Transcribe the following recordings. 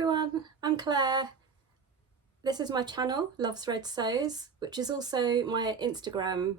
everyone, I'm Claire. This is my channel, Loves Red Sews, which is also my Instagram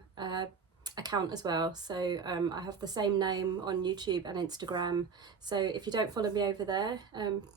account as well. So I have the same name on YouTube and Instagram. So if you don't follow me over there,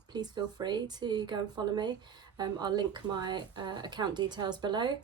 please feel free to go and follow me. I'll link my account details below.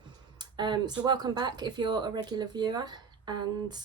So welcome back if you're a regular viewer, and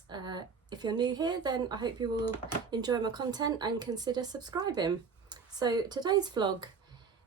if you're new here, then I hope you will enjoy my content and consider subscribing. So today's vlog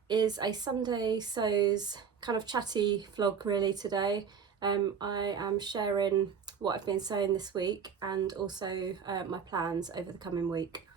is a Sunday Sews kind of chatty vlog really today. I am sharing what I've been sewing this week and also my plans over the coming week.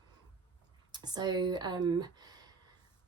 So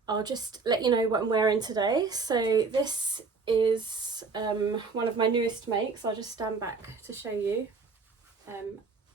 I'll just let you know what I'm wearing today. So this is one of my newest makes. I'll just stand back to show you.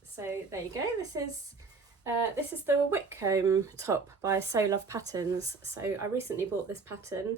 So there you go. This is the Whitcomb top by Sew Love Patterns. So I recently bought this pattern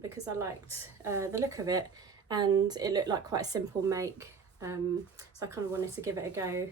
because I liked the look of it, and it looked like quite a simple make, so I kind of wanted to give it a go.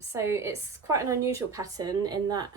So it's quite an unusual pattern in that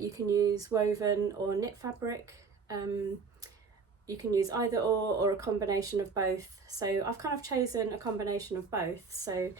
you can use woven or knit fabric. You can use either or a combination of both. So I've kind of chosen a combination of both. So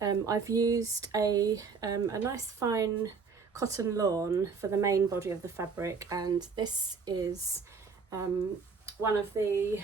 I've used a nice fine cotton lawn for the main body of the fabric, and this is one of the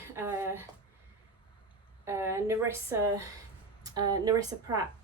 Nerissa Pratt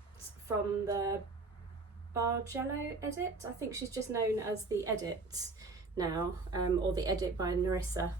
from the Bargello edit. I think she's just known as the Edit now, or the Edit by Nerissa.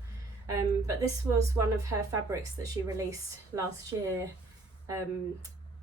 But this was one of her fabrics that she released last year.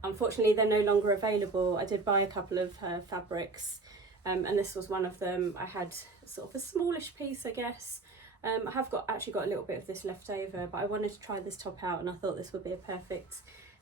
Unfortunately, they're no longer available. I did buy a couple of her fabrics, and this was one of them. I had sort of a smallish piece, I guess. I have actually got a little bit of this left over, but I wanted to try this top out, and I thought this would be a perfect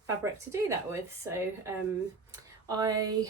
fabric to do that with. So I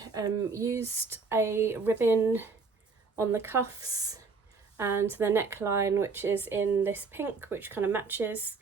used a ribbon on the cuffs and the neckline, which is in this pink, which kind of matches,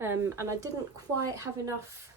and I didn't quite have enough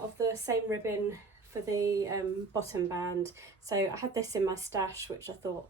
of the same ribbon for the bottom band, so I had this in my stash, which I thought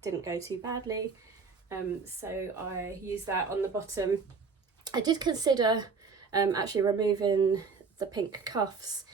didn't go too badly, so I used that on the bottom. I did consider actually removing the pink cuffs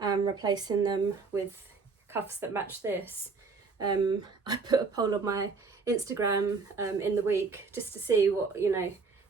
and replacing them with cuffs that match this. I put a poll on my Instagram in the week just to see what,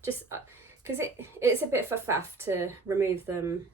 just because it's a bit of a faff to remove them,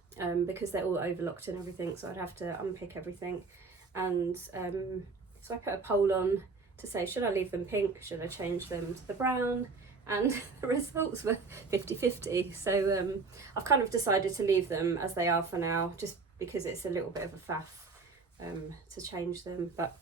because they're all overlocked and everything, so I'd have to unpick everything, and so I put a poll on to say, should I leave them pink, should I change them to the brown, and the results were 50-50, so I've kind of decided to leave them as they are for now, just because it's a little bit of a faff to change them. But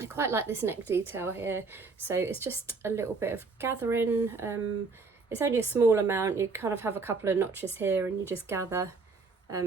I quite like this neck detail here, so it's just a little bit of gathering. It's only a small amount. You kind of have a couple of notches here and you just gather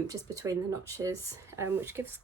just between the notches, which gives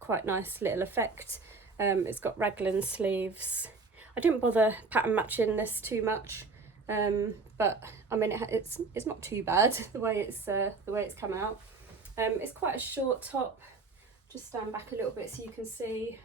quite nice little effect. It's got raglan sleeves. I didn't bother pattern matching this too much, but I mean it's not too bad the way it's come out. It's quite a short top. Just stand back a little bit so you can see.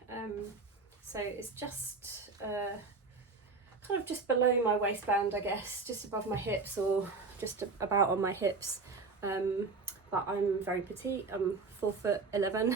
So it's just kind of just below my waistband, I guess, just above my hips, or just about on my hips. But I'm very petite, I'm 4'11",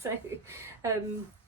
so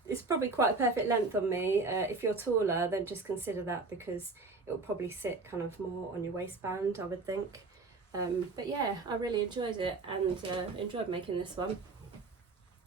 it's probably quite a perfect length on me. If you're taller, then just consider that, because it will probably sit kind of more on your waistband, I would think. But yeah, I really enjoyed it, and enjoyed making this one.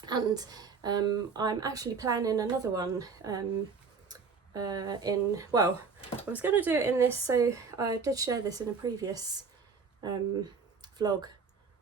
And I'm actually planning another one well, I was going to do it in this, so I did share this in a previous vlog.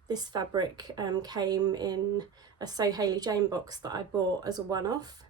This fabric came in a So Hayley Jane box that I bought as a one-off,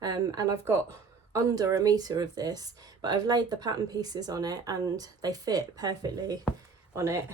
and I've got under a metre of this, but I've laid the pattern pieces on it and they fit perfectly on it.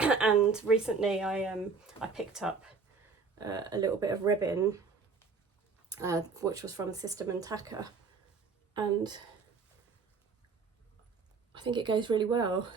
And recently I picked up a little bit of ribbon, which was from System and Tacker, and I think it goes really well.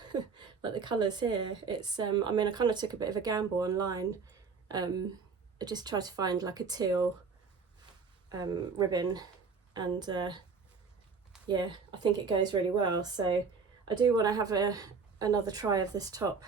Like the colours here, it's I mean, I kind of took a bit of a gamble online. I just tried to find like a teal ribbon, and yeah, I think it goes really well. So I do want to have another try of this top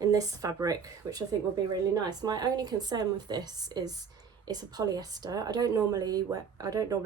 in this fabric, which I think will be really nice. My only concern with this is it's a polyester. I don't normally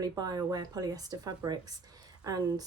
buy or wear polyester fabrics, and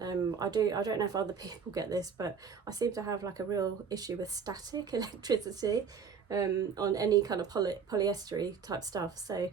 I don't know if other people get this, but I seem to have like a real issue with static electricity on any kind of polyestery type stuff. So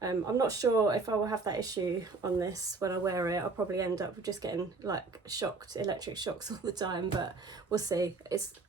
I'm not sure if I will have that issue on this when I wear it. I'll probably end up just getting like electric shocks all the time, but we'll see.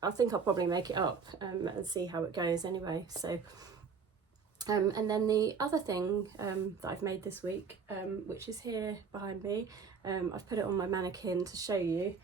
I think I'll probably make it up and see how it goes anyway. So and then the other thing that I've made this week, which is here behind me, I've put it on my mannequin to show you,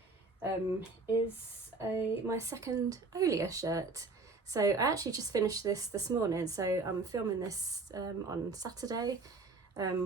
is my second Amelia shirt. So I actually just finished this morning, so I'm filming this on Saturday,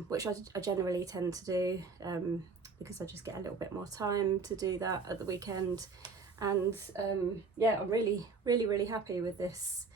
which I generally tend to do because I just get a little bit more time to do that at the weekend. And yeah, I'm really happy with this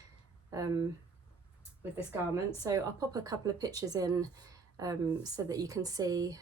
garment. So I'll pop a couple of pictures in so that you can see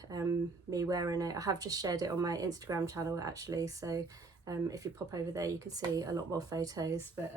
me wearing it. I have just shared it on my Instagram channel actually, so if you pop over there you can see a lot more photos. But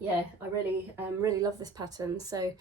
yeah, I really love this pattern. So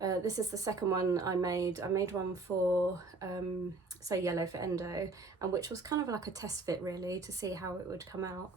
this is the second one I made. I made one for So Yellow for Endo, and which was kind of like a test fit really to see how it would come out.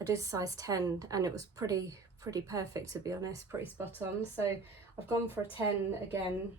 I did size 10 and it was pretty perfect, to be honest, pretty spot on. So I've gone for a 10 again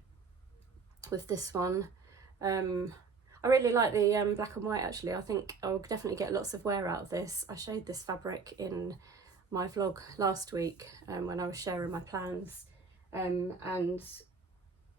with this one. I really like the black and white actually. I think I'll definitely get lots of wear out of this. I showed this fabric in my vlog last week when I was sharing my plans, and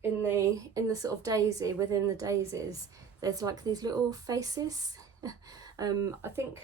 in the sort of daisy, within the daisies, there's like these little faces. I think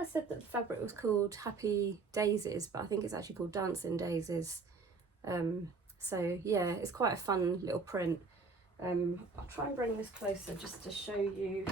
I said that the fabric was called Happy Daisies, but I think it's actually called Dancing Daisies. So yeah, it's quite a fun little print. I'll try and bring this closer just to show you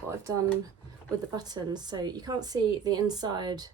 what I've done with the buttons. So you can't see the inside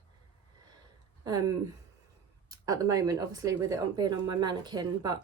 at the moment, obviously, with it being on my mannequin, but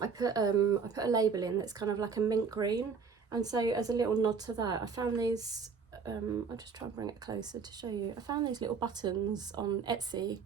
I put a label in that's kind of like a mint green, and so as a little nod to that, I found these I'll just try and bring it closer to show you. I found these little buttons on Etsy,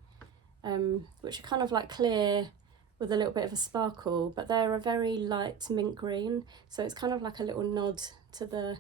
which are kind of like clear with a little bit of a sparkle, but they're a very light mint green, so it's kind of like a little nod to the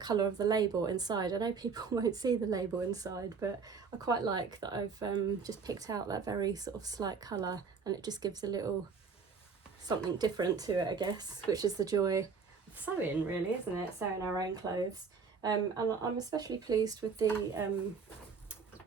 colour of the label inside. I know people won't see the label inside, but I quite like that I've just picked out that very sort of slight colour, and it just gives a little something different to it, I guess, which is the joy of sewing really, isn't it? Sewing our own clothes. And I'm especially pleased with the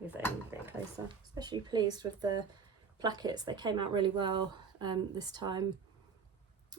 move that in a bit closer, especially pleased with the plackets. They came out really well this time.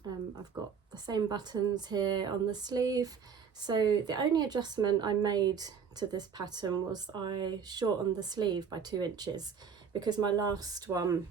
I've got the same buttons here on the sleeve. So the only adjustment I made to this pattern was I shortened the sleeve by 2 inches, because my last one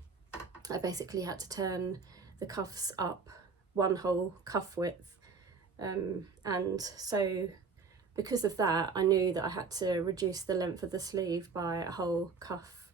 I basically had to turn the cuffs up 1 whole cuff width, and so because of that I knew that I had to reduce the length of the sleeve by a whole cuff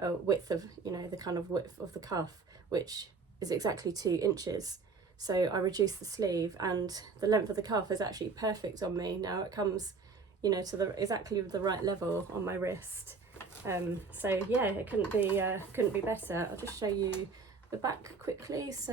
width of, you know, the kind of width of the cuff, which is exactly 2 inches. So I reduced the sleeve, and the length of the cuff is actually perfect on me now. It comes, you know, to exactly the right level on my wrist. So yeah, it couldn't be better. I'll just show you the back quickly. So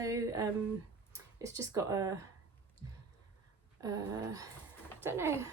it's just got a don't know,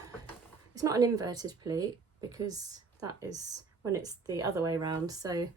it's not an inverted pleat, because that is when it's the other way around. So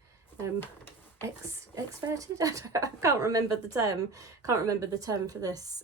exverted, I can't remember the term for this,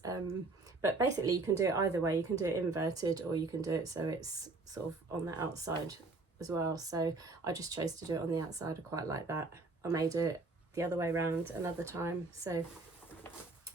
but basically you can do it either way. You can do it inverted, or you can do it so it's sort of on the outside as well. So I just chose to do it on the outside. I quite like that. I may do it the other way around another time. So,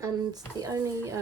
and the only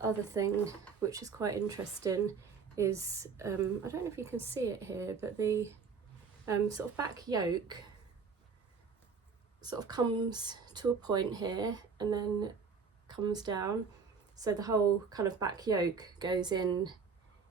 other thing which is quite interesting is I don't know if you can see it here, but the sort of back yoke sort of comes to a point here and then comes down, so the whole kind of back yoke goes in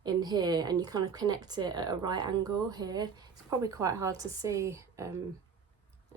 here, and you kind of connect it at a right angle here. It's probably quite hard to see. There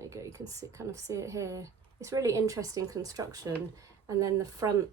you go, you can kind of see it here. It's really interesting construction. And then the front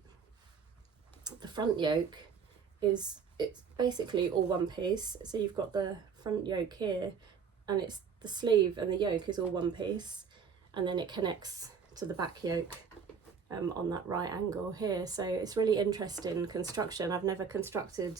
yoke is it's basically all one piece. So you've got the front yoke here, and it's the sleeve and the yoke is all one piece, and then it connects to the back yoke on that right angle here. So it's really interesting construction. I've never constructed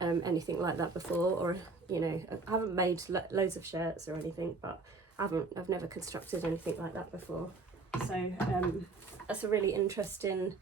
anything like that before, or you know, I haven't made loads of shirts or anything, but I've never constructed anything like that before. So that's a really interesting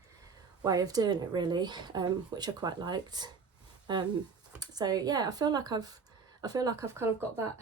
way of doing it, really, which I quite liked. So yeah, I feel like I've kind of got that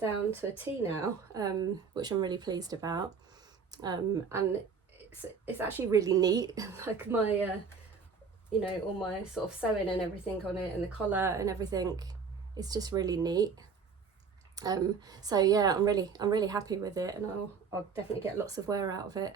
down to a T now, which I'm really pleased about. And it's actually really neat. Like my you know, all my sort of sewing and everything on it, and the collar and everything is just really neat. So yeah, I'm really happy with it, and I'll definitely get lots of wear out of it,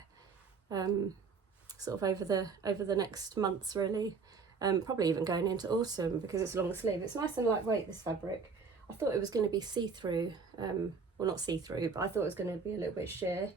sort of over the next months, really. Probably even going into autumn, because it's long sleeve. It's nice and lightweight, this fabric. I thought it was going to be see-through, well, not see-through, but I thought it was going to be a little bit sheer.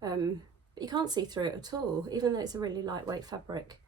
But you can't see through it at all, even though it's a really lightweight fabric.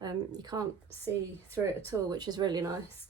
You can't see through it at all, which is really nice.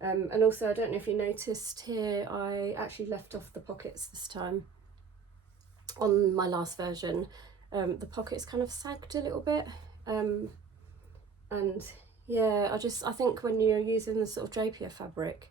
And also, I don't know if you noticed here, I actually left off the pockets this time. On my last version, the pockets kind of sagged a little bit. And yeah, I think when you're using the sort of drapier fabric,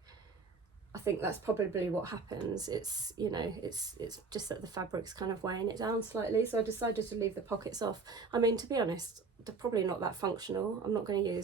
I think that's probably what happens. It's, you know, it's just that the fabric's kind of weighing it down slightly. So I decided to leave the pockets off. I mean, to be honest, they're probably not that functional. I'm not going to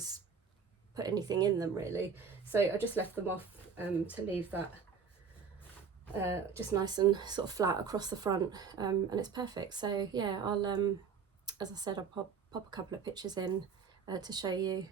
put anything in them, really. So I just left them off to leave that just nice and sort of flat across the front, and it's perfect. So yeah, I'll as I said, I'll pop a couple of pictures in to show you,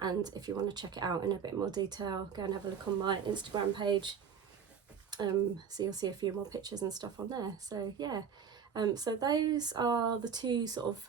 and if you want to check it out in a bit more detail, go and have a look on my Instagram page, so you'll see a few more pictures and stuff on there. So yeah, so those are the two sort of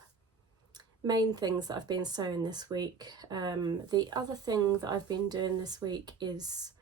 main things that I've been sewing this week. The other thing that I've been doing this week is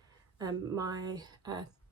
my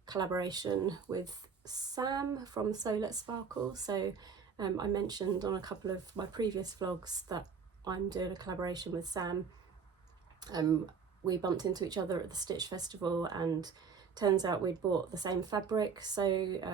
collaboration with Sam from Sew Let's Sparkle. So I mentioned on a couple of my previous vlogs that I'm doing a collaboration with Sam. We bumped into each other at the Stitch Festival, and turns out we'd bought the same fabric, so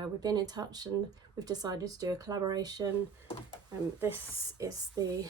we've been in touch and we've decided to do a collaboration. This is the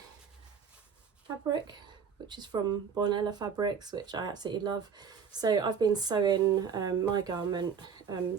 fabric, which is from Bornella Fabrics, which I absolutely love. So I've been sewing my garment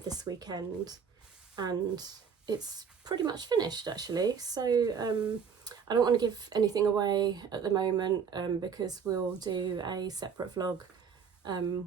this weekend, and it's pretty much finished, actually. So I don't want to give anything away at the moment, because we'll do a separate vlog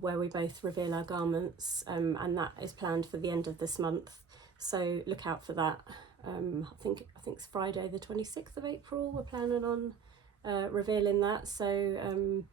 where we both reveal our garments, and that is planned for the end of this month. So look out for that. I think it's Friday the 26th of April we're planning on revealing that. So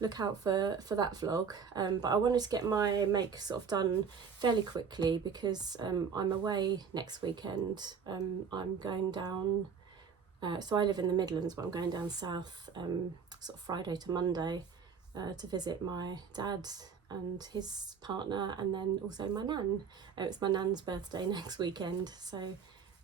look out for that vlog. But I wanted to get my make sort of done fairly quickly, because I'm away next weekend. I'm going down, so I live in the Midlands, but I'm going down south sort of Friday to Monday to visit my dad and his partner, and then also my nan. It's my nan's birthday next weekend, so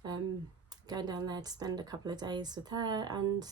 going down there to spend a couple of days with her, and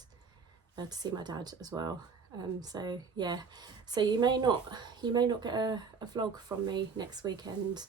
to see my dad as well. So yeah, so you may not get a vlog from me next weekend.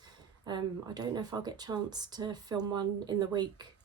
I don't know if I'll get a chance to film one in the week,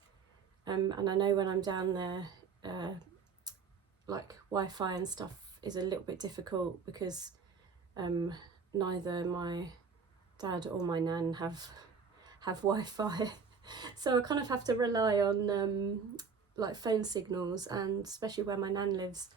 and I know when I'm down there, like Wi-Fi and stuff is a little bit difficult, because neither my dad or my nan have Wi-Fi. So I kind of have to rely on like phone signals, and especially where my nan lives,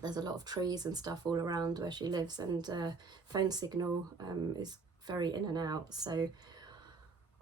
there's a lot of trees and stuff all around where she lives, and phone signal is very in and out. So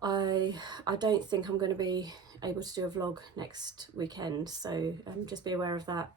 I don't think I'm going to be able to do a vlog next weekend, so just be aware of that.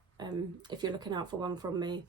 If you're looking out for one from me,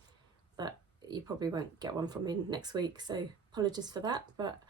that you probably won't get one from me next week, so apologies for that. But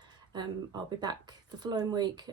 I'll be back the following week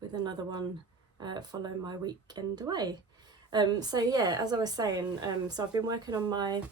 with another one following my weekend away. So yeah, as I was saying, so I've been working on my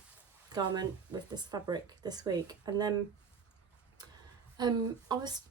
garment with this fabric this week, and then I was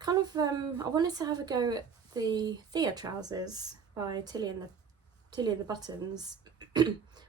kind of I wanted to have a go at the Thea trousers by Tilly and the Buttons,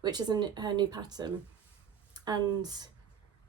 which is her new pattern, and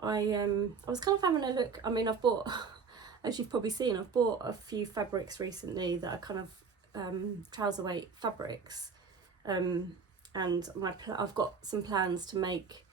I was kind of having a look. I mean, I've bought, as you've probably seen, I've bought a few fabrics recently that are kind of trouser weight fabrics, and I've got some plans to make.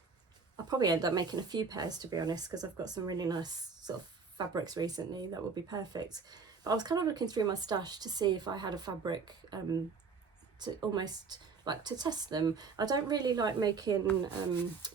I'll probably end up making a few pairs, to be honest, because I've got some really nice sort of fabrics recently that will be perfect. But I was kind of looking through my stash to see if I had a fabric to almost like to test them. I don't really like making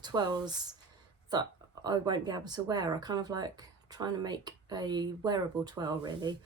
twirls that I won't be able to wear. I kind of like trying to make a wearable twirl, really.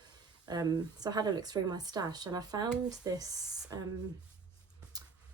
So I had a look through my stash and I found this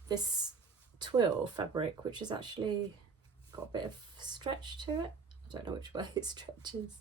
this twill fabric, which is actually got a bit of stretch to it. I don't know which way it stretches.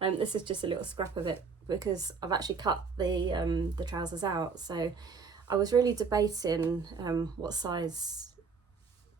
This is just a little scrap of it because I've actually cut the trousers out. So I was really debating what size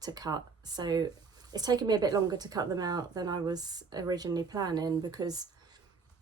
to cut. So it's taken me a bit longer to cut them out than I was originally planning because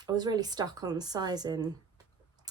I was really stuck on sizing.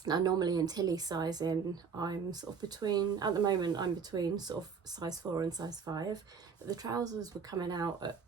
Now normally in Tilly sizing I'm sort of between, at the moment I'm between sort of size 4 and size 5, but the trousers were coming out at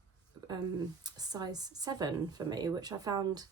size 7 for me, which I found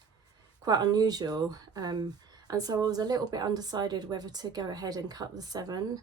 quite unusual, and so I was a little bit undecided whether to go ahead and cut the 7,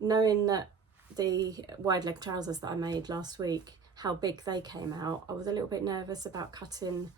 knowing that the wide leg trousers that I made last week, how big they came out. I was a little bit nervous about cutting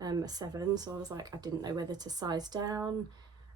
a 7, so I was like, I didn't know whether to size down.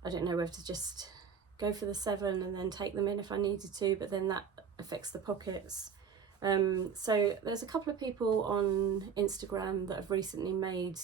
I didn't know whether to just go for the 7 and then take them in if I needed to, but then that affects the pockets. So there's a couple of people on Instagram that have recently made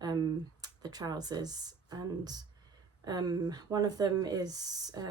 the trousers, and one of them is I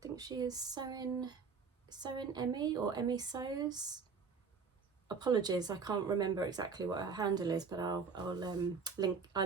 think she is sewing Emmy, or Emmy Sews. Apologies, I can't remember exactly what her handle is, but I'll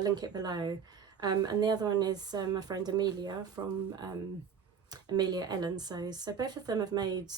link it below. And the other one is my friend Amelia from Amelia Ellen Sews. So both of them have made,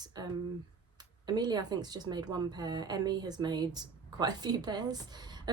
Amelia I think's just made 1 pair, Emmy has made quite a few pairs.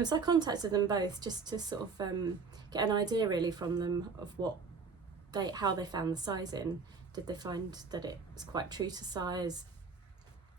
So I contacted them both just to sort of get an idea really from them of how they found the sizing. Did they find that it was quite true to size?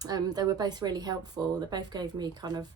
They were both really helpful. They both gave me kind of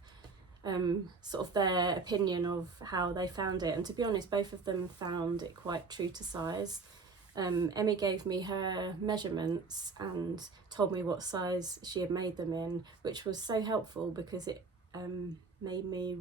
sort of their opinion of how they found it, and to be honest both of them found it quite true to size. Emmy gave me her measurements and told me what size she had made them in, which was so helpful because it made me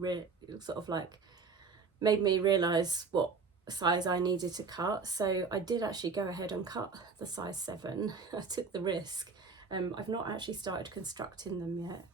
realise what size I needed to cut. So I did actually go ahead and cut the size 7. I took the risk. I've not actually started constructing them yet,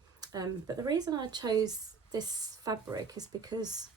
but the reason I chose this fabric is because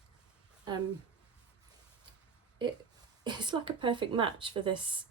it's like a perfect match for this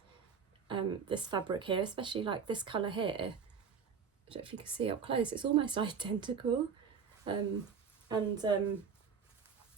this fabric here, especially like this colour here. I don't know if you can see up close, it's almost identical, and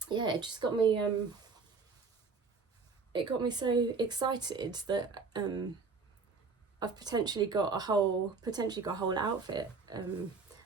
yeah, it just got me so excited that I've potentially got a whole outfit.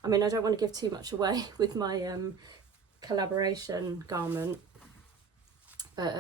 I mean, I don't want to give too much away with my collaboration garment, but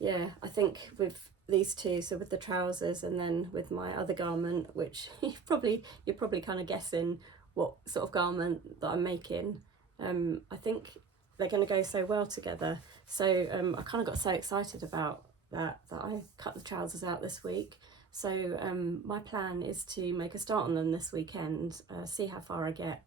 yeah, I think with these two, so with the trousers and then with my other garment, which you're probably kind of guessing what sort of garment that I'm making, I think they're going to go so well together. So I kind of got so excited about that I cut the trousers out this week. So my plan is to make a start on them this weekend, see how far I get.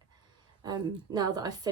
Now that I've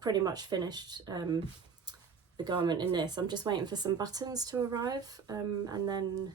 pretty much finished the garment in this. I'm just waiting for some buttons to arrive, and then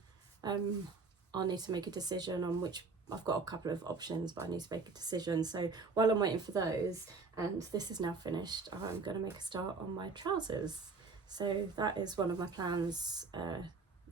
I'll need to make a decision on which. I've got a couple of options, but I need to make a decision. So while I'm waiting for those, and this is now finished, I'm going to make a start on my trousers. So that is one of my plans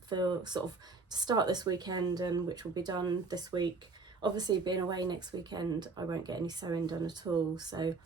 for sort of to start this weekend, and which will be done this week. Obviously being away next weekend, I won't get any sewing done at all, so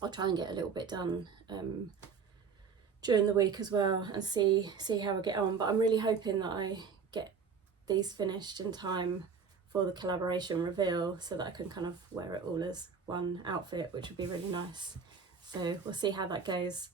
I'll try and get a little bit done during the week as well, and see how I get on. But I'm really hoping that I get these finished in time for the collaboration reveal, so that I can kind of wear it all as one outfit, which would be really nice. So we'll see how that goes.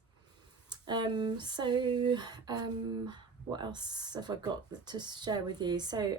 What else have I got to share with you? So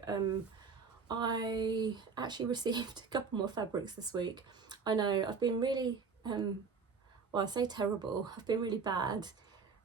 I actually received a couple more fabrics this week. I know I've been really well, well, I say terrible, I've been really bad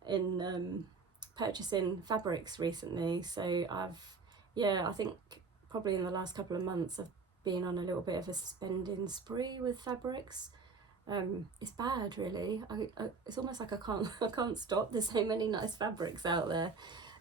in purchasing fabrics recently. So I think probably in the last couple of months I've been on a little bit of a spending spree with fabrics. It's bad, really. It's almost like I can't stop. There's so many nice fabrics out there,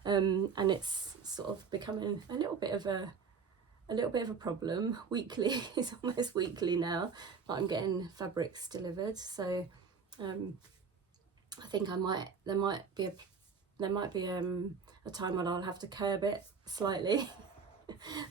and it's sort of becoming a little bit of a problem. Weekly, it's almost weekly now that I'm getting fabrics delivered. So I think there might be a time when I'll have to curb it slightly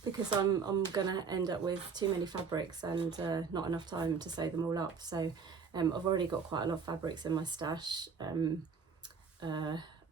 because I'm gonna end up with too many fabrics and not enough time to sew them all up. So I've already got quite a lot of fabrics in my stash,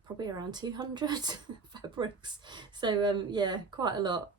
probably around 200 fabrics. So yeah, quite a lot.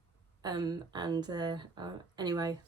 Anyway,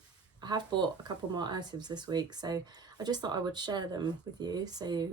I have bought a couple more items this week, so I just thought I would share them with you. So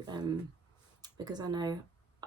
because I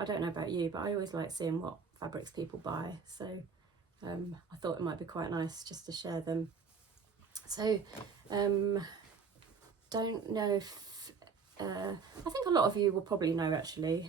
don't know about you, but I always like seeing what fabrics people buy. So I thought it might be quite nice just to share them. So don't know if I think a lot of you will probably know, actually,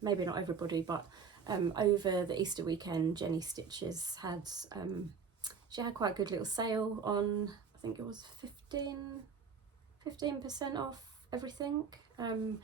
maybe not everybody, but over the Easter weekend, Jenny Stitches had she had quite a good little sale on, I think it was 15% off everything, and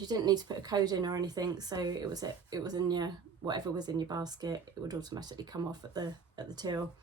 you didn't need to put a code in or anything, so it was in your, whatever was in your basket, it would automatically come off at the till.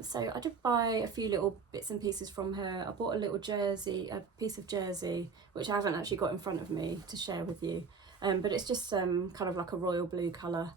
So I did buy a few little bits and pieces from her. I bought a piece of jersey, which I haven't actually got in front of me to share with you, but it's just kind of like a royal blue colour,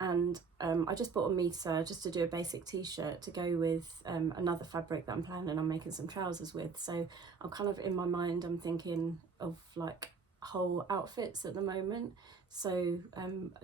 and I just bought a metre just to do a basic t-shirt to go with another fabric that I'm planning on making some trousers with. So I'm kind of, in my mind, I'm thinking of like whole outfits at the moment. So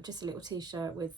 just a little t-shirt with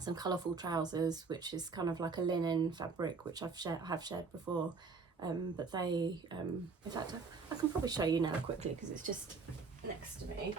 some colourful trousers, which is kind of like a linen fabric, which I have shared before, but they in fact I can probably show you now quickly because it's just next to me,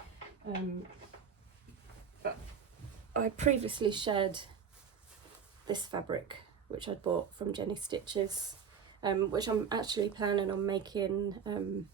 but I previously shared this fabric which I bought from Jenny Stitches, which I'm actually planning on making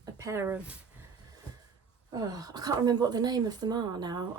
a pair of, I can't remember what the name of them are now.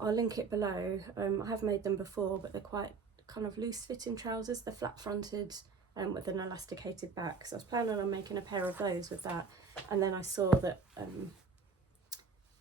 I'll link it below. I have made them before, but they're quite kind of loose fitting trousers. They're flat fronted with an elasticated back. So I was planning on making a pair of those with that. And then I saw that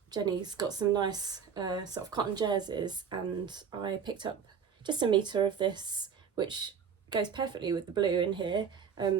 Jenny's got some nice sort of cotton jerseys, and I picked up just a metre of this, which goes perfectly with the blue in here.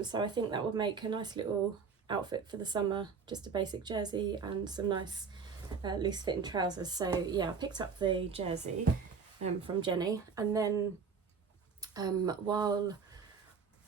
So I think that would make a nice little outfit for the summer, just a basic jersey and some nice loose fitting trousers. So yeah, I picked up the jersey from Jenny, and then while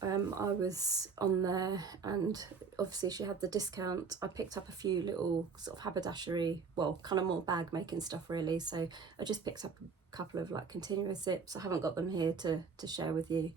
I was on there, and obviously she had the discount, I picked up a few little sort of haberdashery, well, kind of more bag making stuff really. So I just picked up a couple of like continuous zips. I haven't got them here to share with you.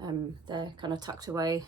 They're kind of tucked away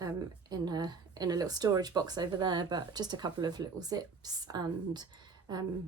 in a little storage box over there, but just a couple of little zips and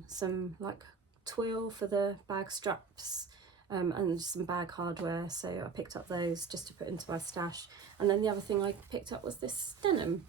some like twill for the bag straps, and some bag hardware. So I picked up those just to put into my stash. And then the other thing I picked up was this denim.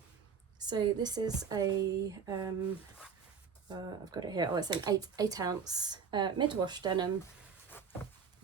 So this is a I've got it here. Oh, it's an 8 ounce mid-wash denim.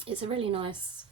It's a really nice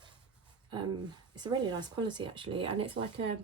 quality actually, and it's like a,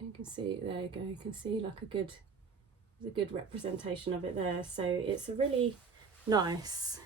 you can see, there you go, you can see like there's a good representation of it there. So it's a really nice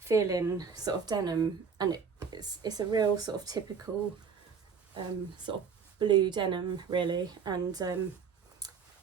feeling sort of denim, and it's a real sort of typical sort of blue denim really. And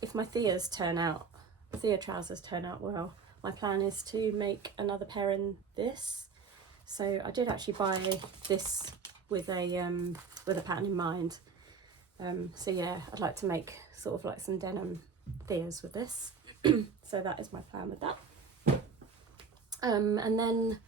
if my Thea trousers turn out well, my plan is to make another pair in this. So I did actually buy this with a pattern in mind. So yeah, I'd like to make sort of like some denim Theas with this. So that is my plan with that. And then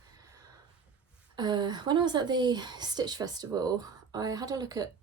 when I was at the Stitch Festival, I had a look at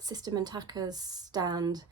Sister Mintaka's stand,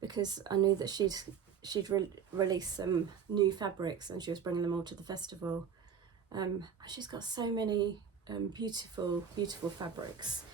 because I knew that she'd released some new fabrics and she was bringing them all to the festival. She's got so many beautiful fabrics.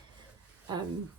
And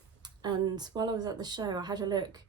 while I was at the show, I had a look,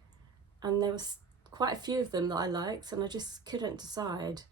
and quite a few of them that I liked, and I just couldn't decide.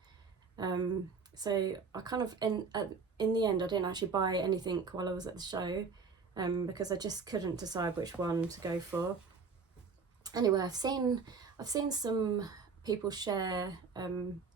So I kind of, in the end, I didn't actually buy anything while I was at the show, because I just couldn't decide which one to go for. Anyway, I've seen some people share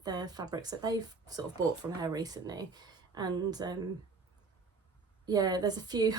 their fabrics that they've sort of bought from her recently, and yeah, there's a few.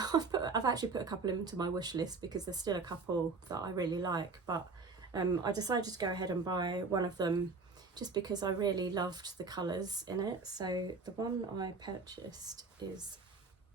I've actually put a couple into my wish list because there's still a couple that I really like, but I decided to go ahead and buy one of them just because I really loved the colours in it. So the one I purchased is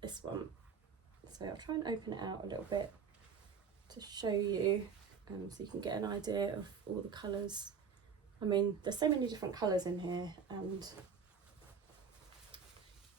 this one. So I'll try and open it out a little bit to show you, so you can get an idea of all the colours. I mean, there's so many different colours in here, and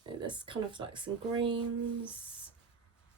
there's kind of like some greens,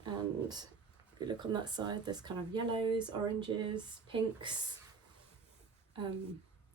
and if you look on that side, there's kind of yellows, oranges, pinks.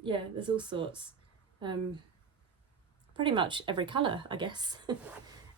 Yeah, there's all sorts. Pretty much every colour, I guess.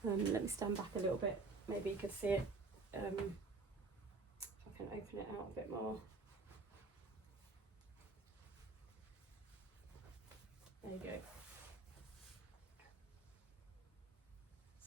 Let me stand back a little bit, maybe you could see it. If I can open it out a bit more. There you go.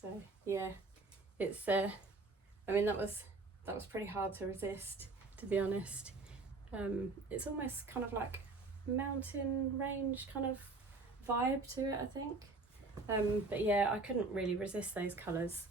So yeah, it's I mean, that was pretty hard to resist, to be honest. It's almost kind of like mountain range kind of vibe to it, I think. But yeah, I couldn't really resist those colours.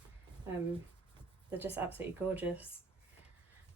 They're just absolutely gorgeous.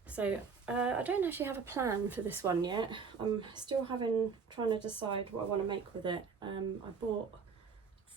So I don't actually have a plan for this one yet. I'm still trying to decide what I want to make with it. I bought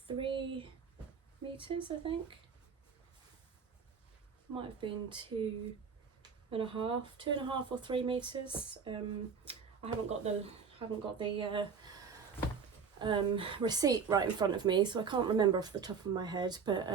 3 meters, I think. Might have been 2.5 or 3 meters. I haven't got the receipt right in front of me, so I can't remember off the top of my head, but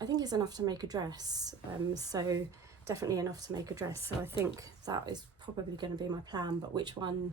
I think it's enough to make a dress. So definitely enough to make a dress. So I think that is probably going to be my plan, but which one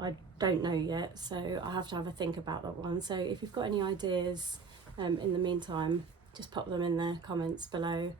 I don't know yet, so I have to have a think about that one. So if you've got any ideas in the meantime, just pop them in the comments below.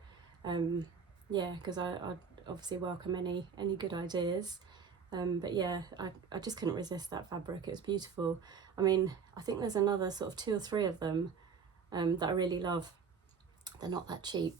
Yeah, because I obviously welcome any good ideas. But yeah, I just couldn't resist that fabric. It was beautiful. I mean, I think there's another sort of 2 or 3 of them that I really love. They're not that cheap.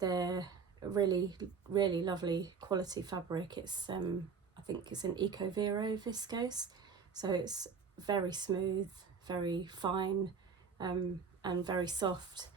They're really, really lovely quality fabric. It's I think it's an Eco Vero viscose, so it's very smooth, very fine, and very soft.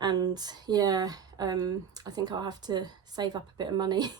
And yeah, I think I'll have to save up a bit of money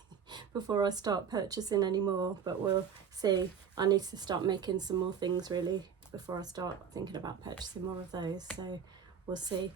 before I start purchasing any more, but we'll see. I need to start making some more things really before I start thinking about purchasing more of those, so we'll see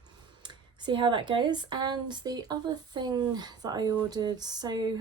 how that goes. And the other thing that I ordered, so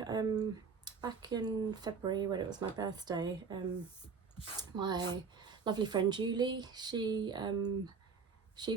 back in February when it was my birthday, my lovely friend Julie, she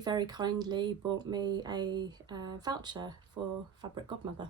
very kindly bought me a voucher for Fabric Godmother,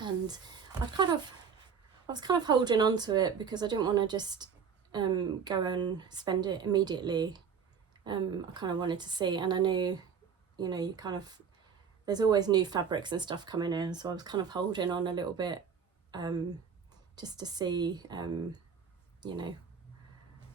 and I was kind of holding on to it because I didn't want to just go and spend it immediately. I kind of wanted to see, and I knew, you know, there's always new fabrics and stuff coming in, so I was kind of holding on a little bit, just to see, you know,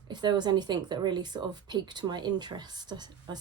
if there was anything that really sort of piqued my interest, I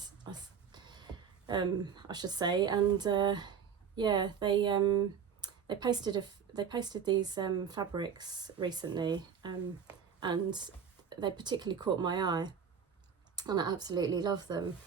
should say. And yeah, they posted these fabrics recently, and they particularly caught my eye, and I absolutely love them.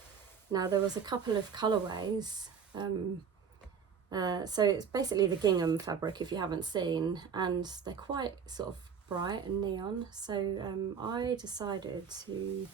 Now there was a couple of colourways. So it's basically the gingham fabric, if you haven't seen, and they're quite sort of bright and neon. So I decided to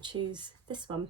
choose this one,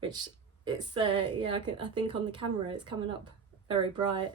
which it's yeah, I think on the camera it's coming up very bright.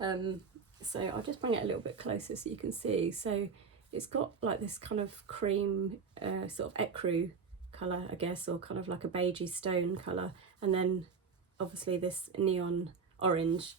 So I'll just bring it a little bit closer so you can see. So it's got like this kind of cream sort of ecru colour, I guess, or kind of like a beigey stone colour, and then obviously this neon orange.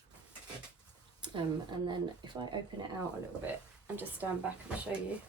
And then if I open it out a little bit and just stand back and show you.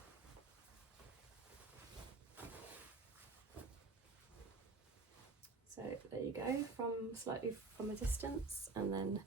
So there you go, slightly from a distance, and then.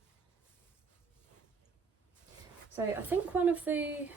So I think one of the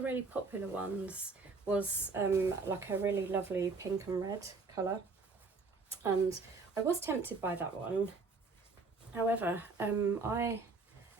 really popular ones was like a really lovely pink and red colour, and I was tempted by that one. However, I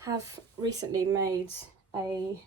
have recently made a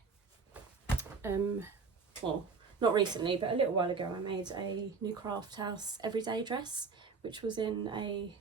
well, not recently, but a little while ago, I made a new Craft House everyday dress, which was in a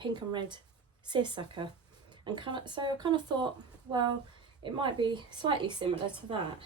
pink and red seersucker, and so I kind of thought, well, it might be slightly similar to that,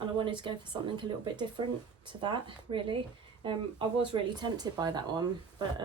and I wanted to go for something a little bit different to that, really. I was really tempted by that one, but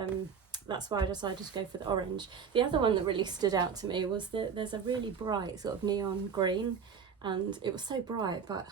that's why I decided to go for the orange. The other one that really stood out to me was that there's a really bright sort of neon green, and it was so bright, but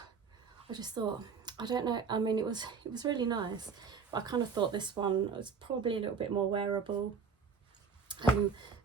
I just thought, I don't know, I mean, it was really nice, but I kind of thought this one was probably a little bit more wearable.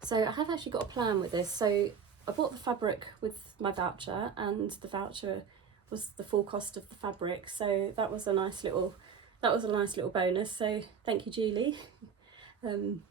So I have actually got a plan with this. So I bought the fabric with my voucher, and the voucher was the full cost of the fabric, so that was a nice little bonus. So thank you, Julie.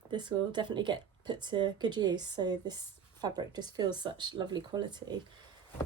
This will definitely get put to good use. So this fabric just feels such lovely quality.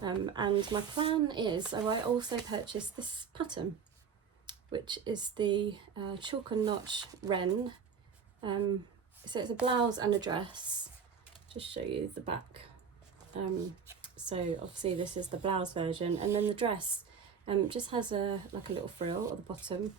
And my plan is, I also purchased this pattern, which is the Chalk and Notch Wren. So it's a blouse and a dress. Just show you the back. So obviously this is the blouse version, and then the dress just has like a little frill at the bottom.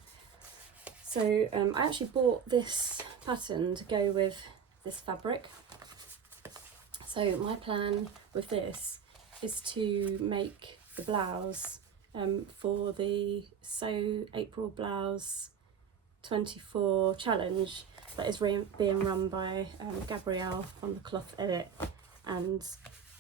So I actually bought this pattern to go with this fabric. So my plan with this is to make the blouse for the Sew April Blouse 24 challenge that is being run by Gabrielle from the Cloth Edit and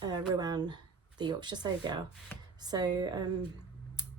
Ruan, the Yorkshire Sew Girl. So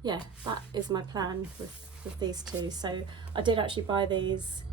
yeah, that is my plan with these two. So I did actually buy these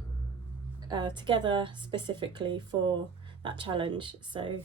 together specifically for that challenge, so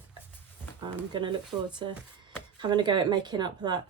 I'm going to look forward to having a go at making up that.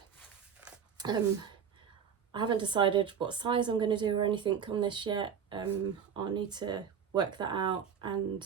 I haven't decided what size I'm going to do or anything on this yet. I'll need to work that out and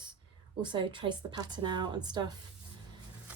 also trace the pattern out and stuff.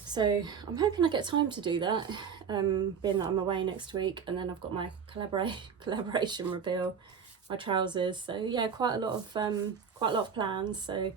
So I'm hoping I get time to do that, being that I'm away next week, and then I've got my collaboration reveal, my trousers. So yeah, quite a lot of plans. So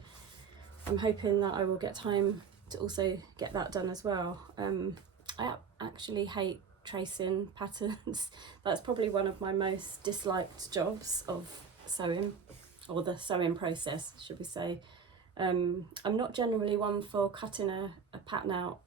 I'm hoping that I will get time to also get that done as well. I actually hate tracing patterns. That's probably one of my most disliked jobs of sewing, or the sewing process, should we say. I'm not generally one for cutting a pattern out.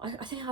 I think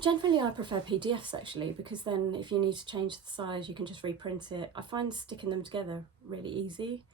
generally I prefer PDFs actually, because then if you need to change the size you can just reprint it. I find sticking them together really easy.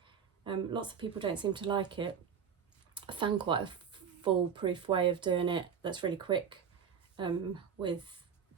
Lots of people don't seem to like it. I found quite a foolproof way of doing it that's really quick, with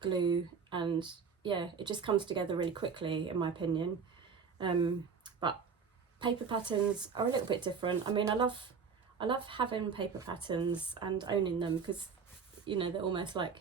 glue, and yeah, it just comes together really quickly in my opinion. But paper patterns are a little bit different. I mean, I love having paper patterns and owning them, because you know, they're almost like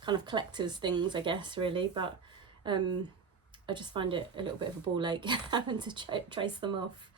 kind of collector's things, I guess, really. But I just find it a little bit of a ball ache having to trace them off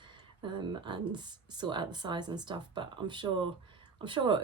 and sort out the size and stuff. But I'm sure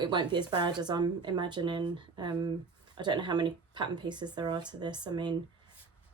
it won't be as bad as I'm imagining. I don't know how many pattern pieces there are to this. I mean,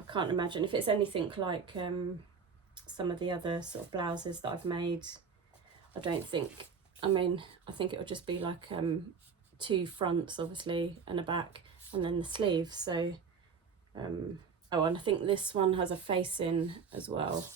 I can't imagine if it's anything like some of the other sort of blouses that I've made. I think it'll just be like 2 fronts obviously and a back, and then the sleeves. So oh, and I think this one has a facing as well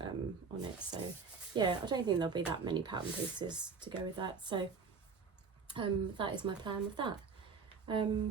on it. So yeah, I don't think there'll be that many pattern pieces to go with that. So that is my plan with that.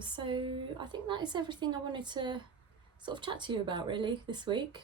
So I think that is everything I wanted to sort of chat to you about really this week.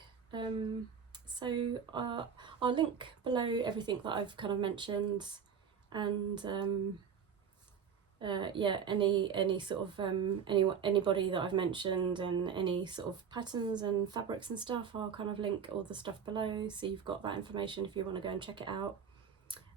So I'll link below everything that I've kind of mentioned, and yeah, any sort of anybody that I've mentioned, and any sort of patterns and fabrics and stuff, I'll kind of link all the stuff below, so you've got that information if you want to go and check it out.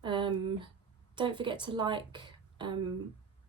Don't forget to like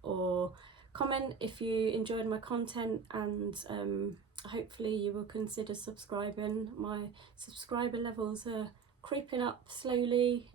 or comment if you enjoyed my content, and hopefully you will consider subscribing. My subscriber levels are creeping up slowly.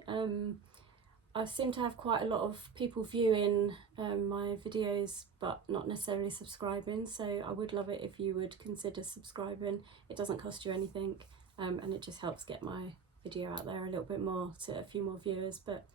I seem to have quite a lot of people viewing my videos but not necessarily subscribing, so I would love it if you would consider subscribing. It doesn't cost you anything, and it just helps get my video out there a little bit more to a few more viewers. But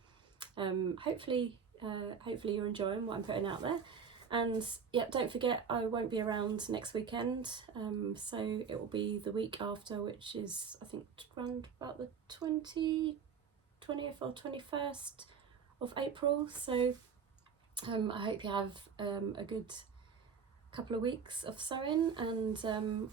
hopefully you're enjoying what I'm putting out there. And yeah, don't forget, I won't be around next weekend, so it will be the week after, which is I think around about the 20th or 21st of April. So I hope you have a good couple of weeks of sewing, and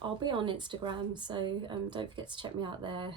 I'll be on Instagram, so don't forget to check me out there.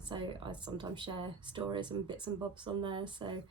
So I sometimes share stories and bits and bobs on there. So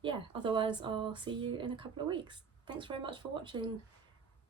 yeah, otherwise I'll see you in a couple of weeks. Thanks very much for watching.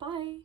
Bye.